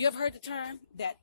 You ever heard the term that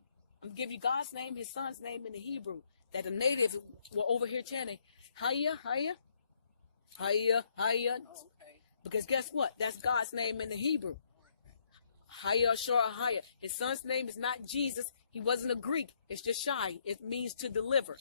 I'm give you God's name, his son's name in the Hebrew, that the natives were over here chanting, Haya, Haya, Haya, Haya. Because guess what? That's God's name in the Hebrew. Haya, Shora, Haya. His son's name is not Jesus. He wasn't a Greek. It's just Shai. It means to deliver.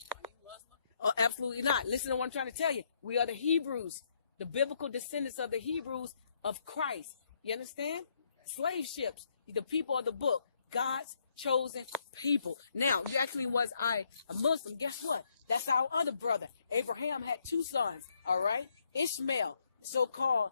Oh, absolutely not. Listen to what I'm trying to tell you. We are the Hebrews, the biblical descendants of the Hebrews of Christ. You understand? Slave ships, the people of the book, God's chosen people. Now, actually was I a Muslim. Guess what? That's our other brother. Abraham had two sons, all right? Ishmael, so-called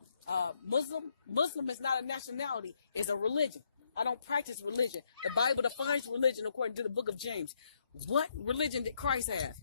Muslim is not a nationality, it's a religion. I don't practice religion. The Bible defines religion according to the book of James. What religion did Christ have?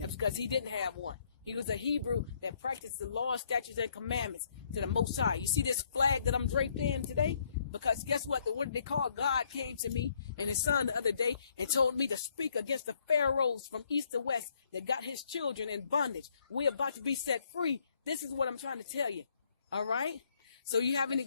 That's because he didn't have one. He was a Hebrew that practiced the law, statutes, and commandments to the Most High. You see this flag that I'm draped in today? Because guess what? What they call God came to me and his son the other day and told me to speak against the pharaohs from east to west that got his children in bondage. We're about to be set free. This is what I'm trying to tell you. All right? So you have any...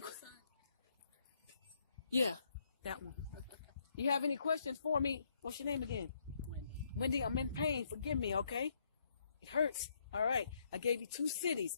Yeah, that one. You have any questions for me? What's your name again? Wendy, I'm in pain. Forgive me, okay? It hurts. All right. I gave you two cities.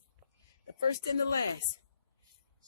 The first and the last.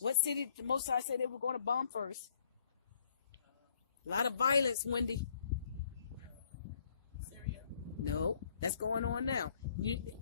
What city the Most High said they were going to bomb first? A lot of violence, Wendy. Syria. No, that's going on now.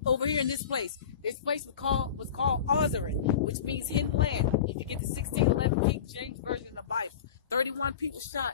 Over here in this place was called Azaret, which means hidden land. If you get the 1611 King James version of the Bible, 31 people shot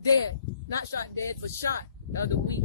dead, not shot dead, but shot the other week.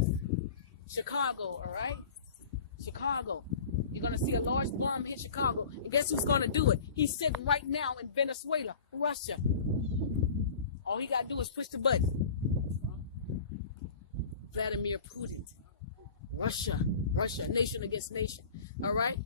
Chicago, all right? Chicago. You're going to see a large bomb hit Chicago. And guess who's going to do it? He's sitting right now in Venezuela, Russia. All he got to do is push the button. Vladimir Putin. Russia, nation against nation. All right?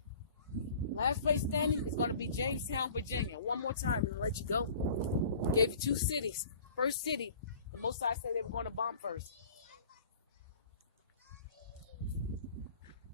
Last place standing is going to be Jamestown, Virginia. One more time and I'll let you go. Gave you two cities. First city, the Most High said they were going to bomb first.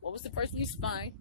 What was the first one you spied?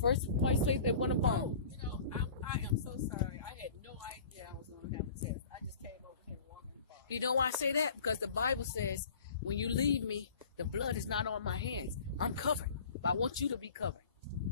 First place they want to bomb. You know, I am so sorry. I had no idea I was going to have a test. I just came over here walking the park. You know why I say that? Because the Bible says, when you leave me, the blood is not on my hands. I'm covered. But I want you to be covered.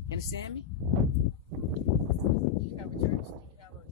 You understand me? You have a church?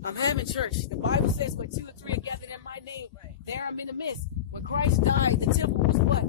I'm having church. The Bible says, when 2 or 3 are gathered in my name, there I'm in the midst. When Christ died, the temple was what?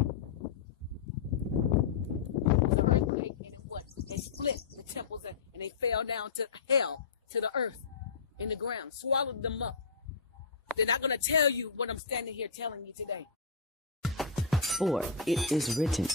The earthquake, and it what? They split the temples and they fell down to hell, to the earth, in the ground, swallowed them up. They're not going to tell you what I'm standing here telling you today. For it is written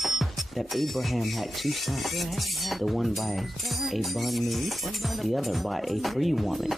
that Abraham had two sons, the one by a bondmaid, the other by a free woman.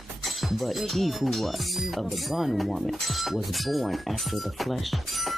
But he who was of the bondwoman was born after the flesh,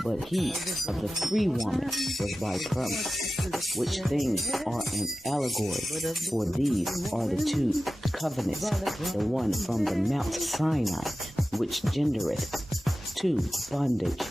but he of the free woman was by promise, which things are an allegory, for these are the two covenants, the one from the Mount Sinai, which gendereth to bondage,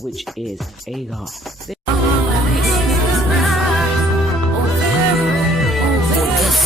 which is Agar.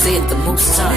Said the Most High,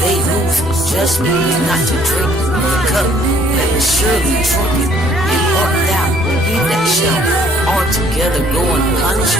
they whose judgment is not to drink of the cup that is surely drunken, and art thou he that shall altogether go unpunished?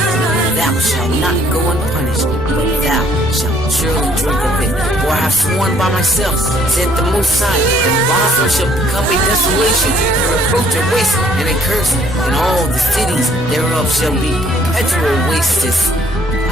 Thou shalt not go unpunished, but thou shalt surely drink of it. For I have sworn by myself, said the Most High, that bondmen shall become a desolation, a reproach, a waste, and a curse, and all the cities thereof shall be perpetual wastes.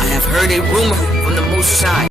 I have heard a rumor from the Most High.